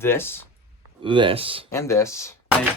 this, and this. My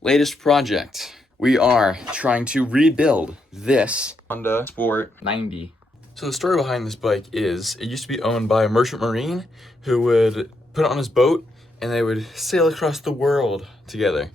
latest project. We are trying to rebuild this Honda S90. So the story behind this bike is, it used to be owned by a merchant marine who would put it on his boat and they would sail across the world together.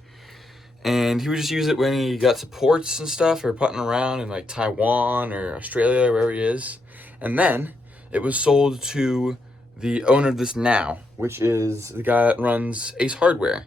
And he would just use it when he got to ports and stuff, or putting around in like Taiwan or Australia, wherever he is. And then it was sold to the owner of this now, which is the guy that runs Ace Hardware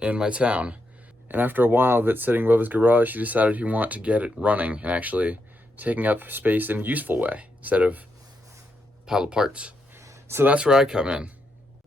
in my town. And after a while of it sitting above his garage, he decided he wanted to get it running and actually taking up space in a useful way instead of pile of parts. So that's where I come in.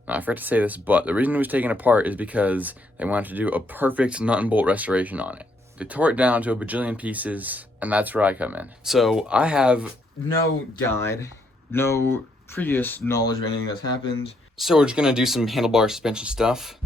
Now, I forgot to say this, but the reason it was taken apart is because they wanted to do a perfect nut and bolt restoration on it. They tore it down to a bajillion pieces, and that's where I come in. So I have no guide, no previous knowledge of anything that's happened. So we're just gonna do some handlebar suspension stuff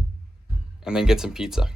and then get some pizza.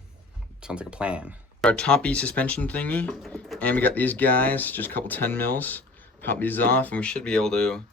Sounds like a plan. Our toppy suspension thingy, and we got these guys, just a couple 10 mils. Pop these off, and we should be able to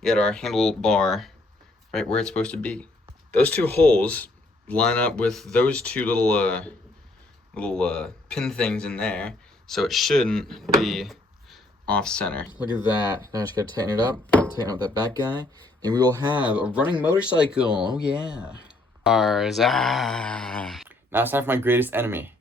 get our handlebar right where it's supposed to be. Those two holes line up with those two little pin things in there, so it shouldn't be off center. Look at that. Now I just gotta tighten it up that back guy, and we will have a running motorcycle. Oh yeah. Ours. Now it's time for my greatest enemy.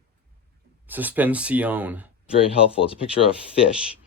Suspension. Very helpful. It's a picture of a fish,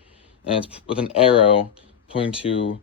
and it's with an arrow pointing to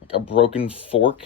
like a broken fork.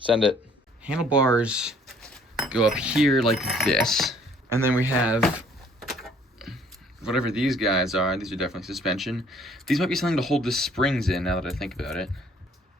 Send it. Handlebars go up here like this, and then we have whatever these guys are. These are definitely suspension. These might be something to hold the springs in, now that I think about it.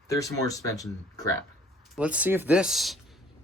There's some more suspension crap. Let's see if this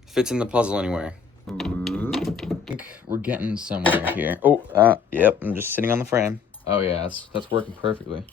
fits in the puzzle anywhere. Ooh. I think we're getting somewhere here. Oh, yep, I'm just sitting on the frame. Oh yeah, that's working perfectly.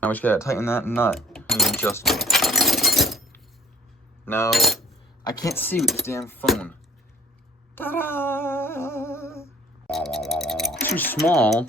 Now we just gotta tighten that nut and adjust it. No, I can't see with this damn phone. Ta-da! Too small.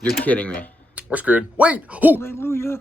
You're kidding me. We're screwed. Wait! Oh! Hallelujah!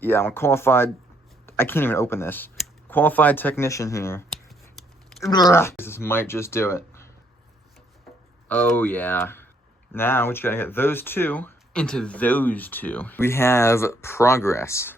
Yeah, I'm a qualified... I can't even open this. Qualified technician here. This might just do it. Oh, yeah. Now we just gotta get those two into those two. We have progress.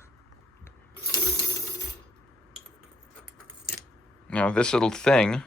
Now this little thing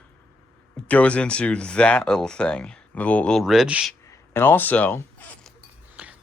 goes into that little thing, little ridge, and also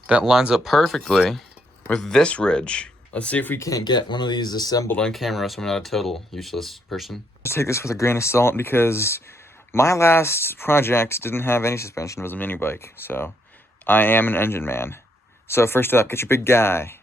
that lines up perfectly with this ridge. Let's see if we can't get one of these assembled on camera so I'm not a total useless person. Just take this with a grain of salt because my last project didn't have any suspension. It was a mini bike, so I am an engine man. So first up, get your big guy.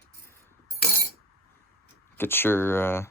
Get your,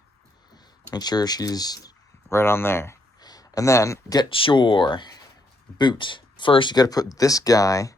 make sure she's right on there. And then get your boot. First, you gotta put this guy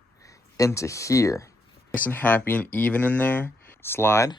into here. Nice and happy and even in there. Slide.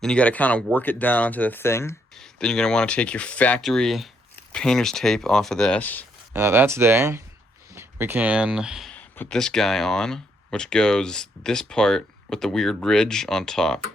Then you gotta kind of work it down onto the thing. Then you're gonna wanna take your factory painter's tape off of this. Now that's there. We can put this guy on, which goes this part with the weird ridge on top.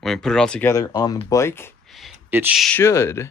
When we put it all together on the bike, it should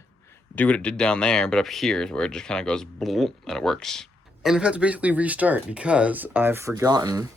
do what it did down there, but up here is where it just kind of goes bloop, and it works. And I've had to basically restart because I've forgotten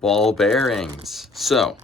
ball bearings. So,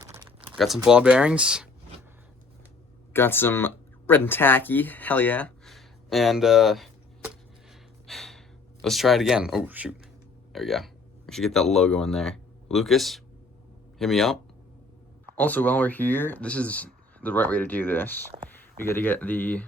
got some ball bearings, got some red and tacky, hell yeah, and let's try it again. Oh shoot, there we go. We should get that logo in there. Lucas, hit me up. Also, while we're here, this is the right way to do this. We gotta get the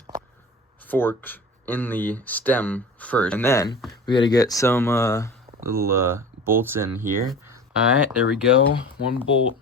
fork in the stem first, and then we gotta get some little bolts in here. Alright, there we go. 1 bolt,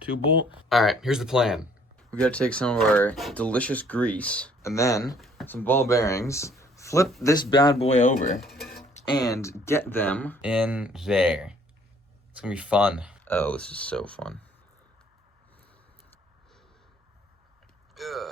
2 bolt. Alright, here's the plan. We gotta take some of our delicious grease, and then some ball bearings, flip this bad boy over, and get them in there. It's gonna be fun. Oh, this is so fun.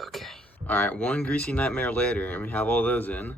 Okay. Alright, one greasy nightmare later, and we have all those in.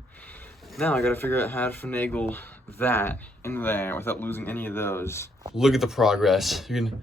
Now I gotta figure out how to finagle that in there without losing any of those. Look at the progress. You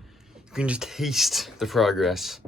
can just taste the progress.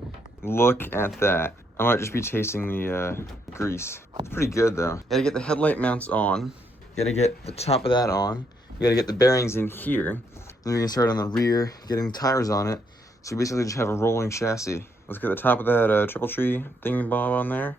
Look at that. I might just be tasting the grease. It's pretty good though. Gotta get the headlight mounts on. Gotta get the top of that on. We gotta get the bearings in here. Then we can start on the rear, getting the tires on it. So we basically just have a rolling chassis. Let's get the top of that triple tree thingy bob on there.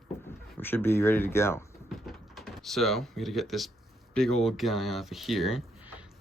We should be ready to go. So we gotta get this big old guy off of here.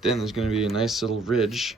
Then there's gonna be a nice little ridge.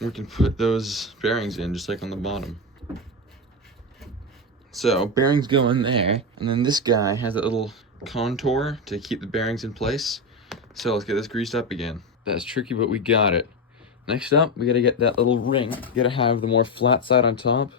We can put those bearings in just like on the bottom. So bearings go in there, and then this guy has that little contour to keep the bearings in place. So let's get this greased up again. That's tricky, but we got it. Next up, we gotta get that little ring. You gotta have the more flat side on top,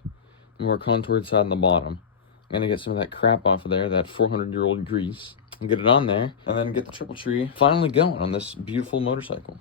the more contoured side on the bottom. I'm gonna get some of that crap off of there, that 400-year-old grease, and get it on there, and then get the triple tree finally going on this beautiful motorcycle.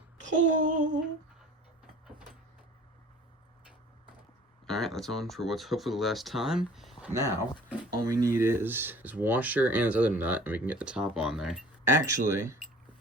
Alright, that's on for what's hopefully the last time. Now, all we need is this washer and this other nut, and we can get the top on there. Actually,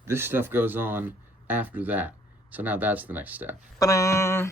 this stuff goes on after that. So now that's the next step. Ta-da!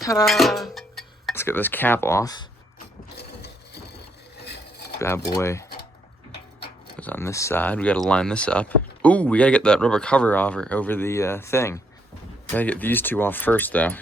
Ta-da! Let's get this cap off. Bad boy goes on this side. We gotta line this up. Ooh, we gotta get that rubber cover over the thing. Gotta get these two off first, though.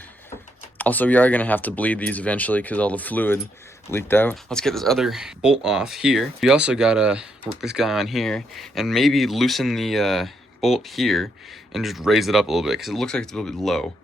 Also, we are gonna have to bleed these eventually because all the fluid leaked out. Let's get this other bolt off here. We also gotta work this guy on here and maybe loosen the bolt here and just raise it up a little bit because it looks like it's a little bit low.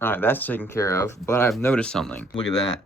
Alright, that's taken care of, but I've noticed something. Look at that.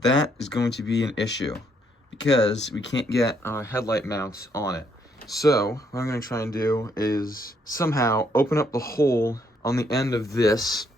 That is going to be an issue because we can't get our headlight mounts on it. So, what I'm going to try and do is somehow open up the hole on the end of this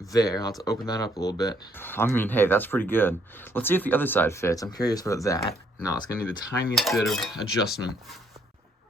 there. I'll have to open that up a little bit. I mean, hey, that's pretty good. Let's see if the other side fits. I'm curious about that. No, it's going to need the tiniest bit of adjustment.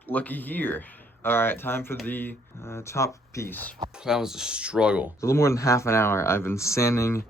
Looky here. Alright, time for the top piece. That was a struggle. A little more than half an hour I've been sanding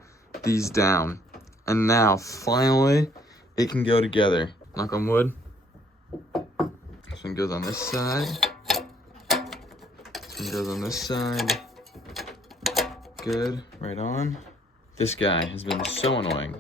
these down. And now, finally, it can go together. Knock on wood. This one goes on this side. This one goes on this side. Good, right on. This guy has been so annoying.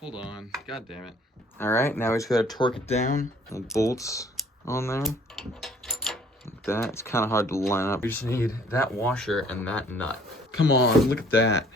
Hold on, god damn it. Alright, now we just gotta torque it down. The bolts on there. Like that. It's kind of hard to line up. We just need that washer and that nut. Come on, look at that.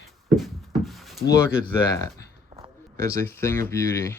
Look at that. That's a thing of beauty.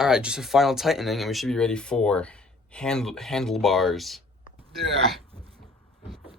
Alright, just a final tightening and we should be ready for handlebars. Yeah.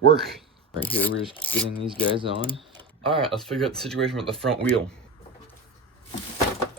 Work. Right here, we're just getting these guys on. Alright, let's figure out the situation with the front wheel.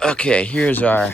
Okay, here's our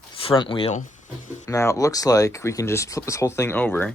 front wheel. Now, it looks like we can just flip this whole thing over,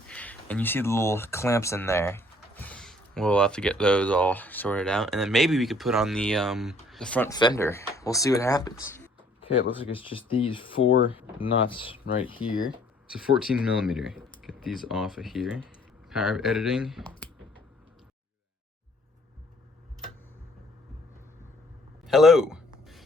and you see the little clamps in there. We'll have to get those all sorted out, and then maybe we could put on the front fender. We'll see what happens. Okay, it looks like it's just these 4 nuts right here. It's a 14 millimeter. Get these off of here. Power of editing. Hello.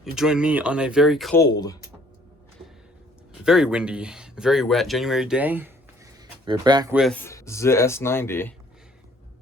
You join me on a very cold, very windy, very wet January day. We're back with the S90,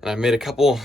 and I made a couple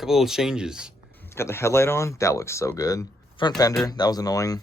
little changes. Got the headlight on, that looks so good. Front fender, that was annoying.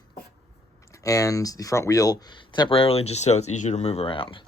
And the front wheel, temporarily just so it's easier to move around.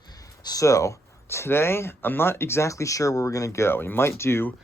So, today, I'm not exactly sure where we're gonna go. We might do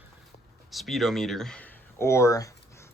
speedometer, or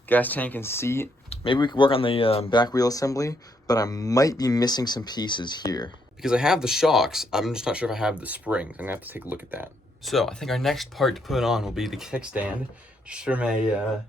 gas tank and seat. Maybe we could work on the back wheel assembly, but I might be missing some pieces here. Because I have the shocks, I'm just not sure if I have the springs. I'm gonna have to take a look at that. So I think our next part to put on will be the kickstand, just from a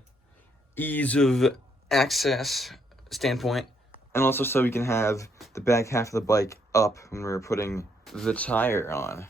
ease of access standpoint. And also so we can have the back half of the bike up when we're putting the tire on.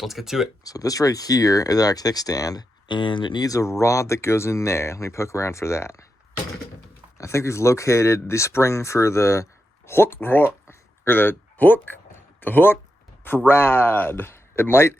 Let's get to it. So this right here is our kickstand, and it needs a rod that goes in there. Let me poke around for that. I think we've located the spring for the hook, or the hook, parade. It might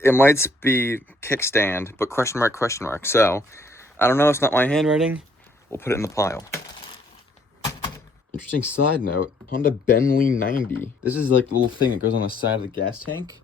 be kickstand, but question mark. So, I don't know, it's not my handwriting. We'll put it in the pile. Interesting side note, Honda Bentley 90. This is like the little thing that goes on the side of the gas tank.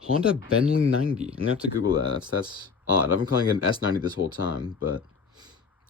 Honda Bentley 90. I'm gonna have to Google that. That's odd. I've been calling it an S90 this whole time, but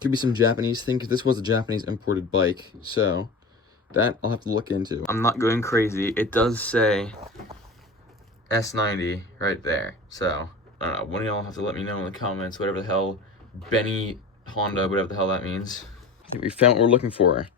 could be some Japanese thing, because this was a Japanese imported bike, so that I'll have to look into. I'm not going crazy. It does say S90 right there, so I don't know. One of y'all have to let me know in the comments, whatever the hell Benny Honda, whatever the hell that means. I think we found what we're looking for.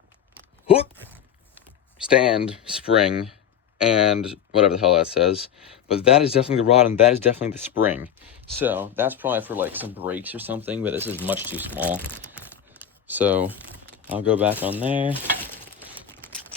Hook, stand, spring, and whatever the hell that says. But that is definitely the rod, and that is definitely the spring. So that's probably for like some brakes or something, but this is much too small. So I'll go back on there.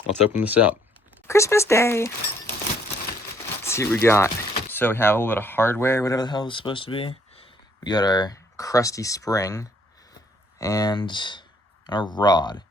Let's open this up. Christmas Day. Let's see what we got. So we have a little bit of hardware, whatever the hell it's supposed to be. We got our crusty spring and our rod.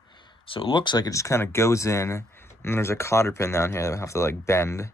So it looks like it just kind of goes in, and then there's a cotter pin down here that we have to like bend.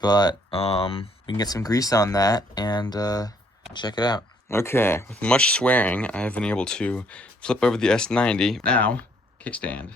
But we can get some grease on that and check it out. Okay, with much swearing, I have been able to flip over the S90. Now, kickstand.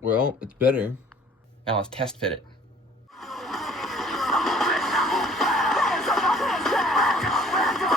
Well, it's better. Now let's test fit it.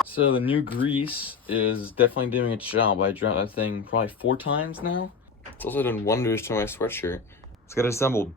So the new grease is definitely doing its job. I dropped that thing probably 4 times now. It's also done wonders to my sweatshirt. Let's get it assembled.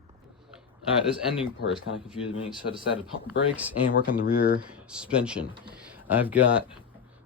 Alright, this ending part is kind of confusing me, so I decided to pump the brakes and work on the rear suspension. I've got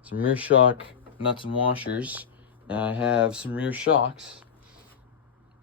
some rear shock nuts and washers, and I have some rear shocks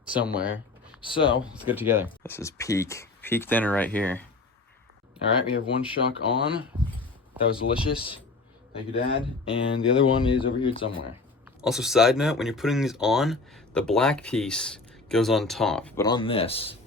somewhere. So, let's get it together. This is peak dinner right here. Alright, we have one shock on. That was delicious. Thank you, Dad. And the other one is over here somewhere. Also, side note, when you're putting these on, the black piece goes on top, but on this,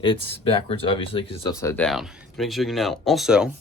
it's backwards, obviously, because it's upside down. Make sure you know. Also,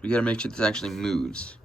we gotta make sure this actually moves.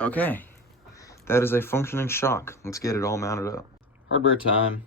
Okay, that is a functioning shock. Let's get it all mounted up. Hardware time.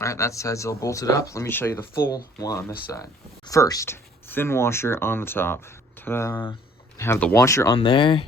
All right, that side's all bolted up. Let me show you the full one on this side. First, thin washer on the top. Ta-da. Have the washer on there.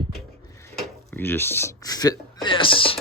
You just fit this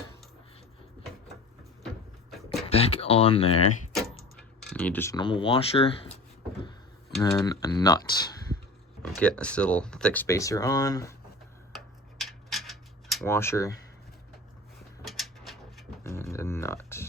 back on there. You need just a normal washer and then a nut. Get this little thick spacer on, washer, and a nut.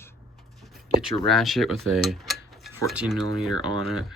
Get your ratchet with a 14mm on it.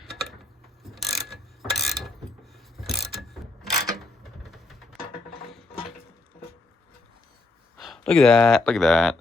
Look at that, look at that.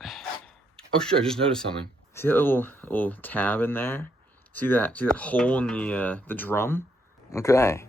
Oh shit, I just noticed something. See that little tab in there? See that hole in the drum? Okay.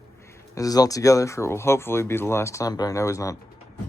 This is all together for what will hopefully be the last time, but I know it's not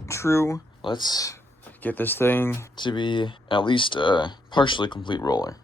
true. Let's get this thing to be at least a partially complete roller.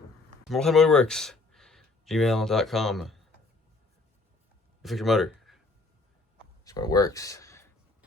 MortalHeadMotorWorks, gmail.com. Fix your motor. That's what it works.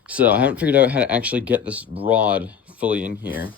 So I haven't figured out how to actually get this rod fully in here,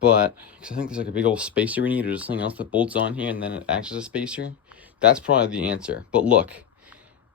but cause I think there's like a big old spacer we need, or something else that bolts on here and then it acts as a spacer. That's probably the answer. But look,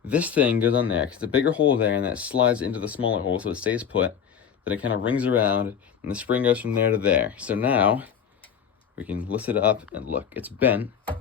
this thing goes on there, because the bigger hole there, and that slides into the smaller hole so it stays put. Then it kind of rings around, and the spring goes from there to there. So now, we can lift it up, and look, it's bent, so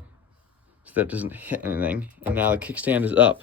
that it doesn't hit anything. And now the kickstand is up.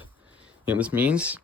You know what this means?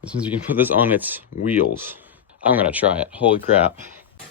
This means we can put this on its wheels. I'm gonna try it. Holy crap.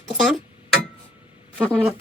Kickstand. Bring it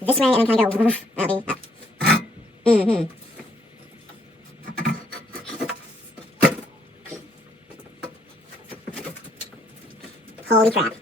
this way, and then kind of go woof. That'll be up. Mm-hmm. Holy crap.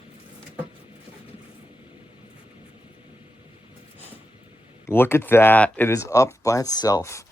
Look at that. It is up by itself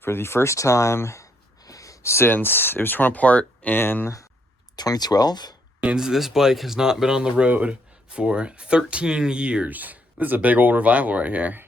for the first time since it was torn apart in 2012. And this bike has not been on the road for 13 years. This is a big old revival right here.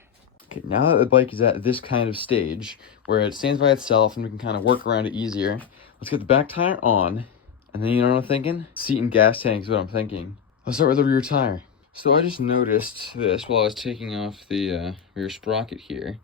Okay, now that the bike is at this kind of stage where it stands by itself and we can kind of work around it easier, let's get the back tire on. And then you know what I'm thinking? Seat and gas tank is what I'm thinking. Let's start with the rear tire. So I just noticed this while I was taking off the rear sprocket here,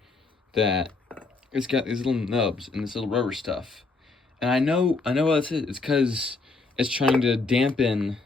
that it's got these little nubs and this little rubber stuff. And I know what this is. It's because it's trying to dampen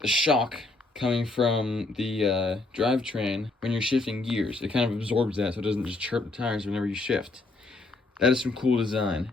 the shock coming from the drivetrain when you're shifting gears. It kind of absorbs that so it doesn't just chirp the tires whenever you shift. That is some cool design.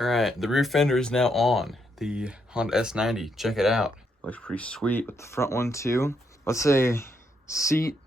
Alright, the rear fender is now on the Honda S90. Check it out. Looks pretty sweet with the front one too. Let's say seat,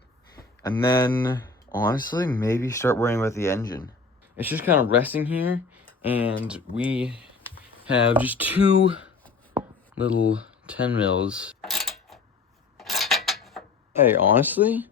and then honestly maybe start worrying about the engine. It's just kind of resting here, and we have just 2 little 10 mils. Hey, honestly,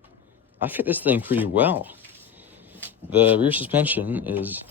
I fit this thing pretty well. The rear suspension is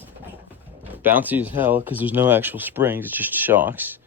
bouncy as hell because there's no actual springs, it's just shocks,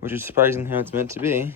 which is surprising how it's meant to be.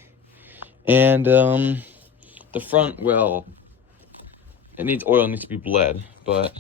And the front, well, it needs oil, it needs to be bled, but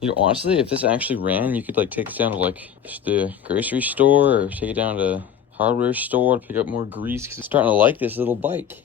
you know, honestly, if this actually ran, you could like take it down to like just the grocery store or take it down to the hardware store to pick up more grease because it's starting to like this little bike.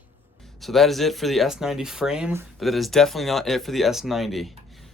So that is it for the S90 frame, but that is definitely not it for the S90.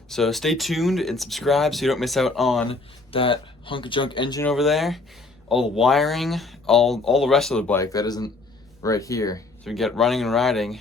So stay tuned and subscribe so you don't miss out on that hunk of junk engine over there, all the wiring, all the rest of the bike that isn't right here. So we get running and riding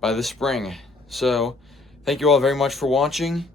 by the spring. So thank you all very much for watching.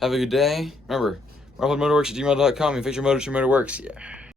Have a good day. Remember, marvelmotorworks@gmail.com. You fix your motor, your motor works. Yeah.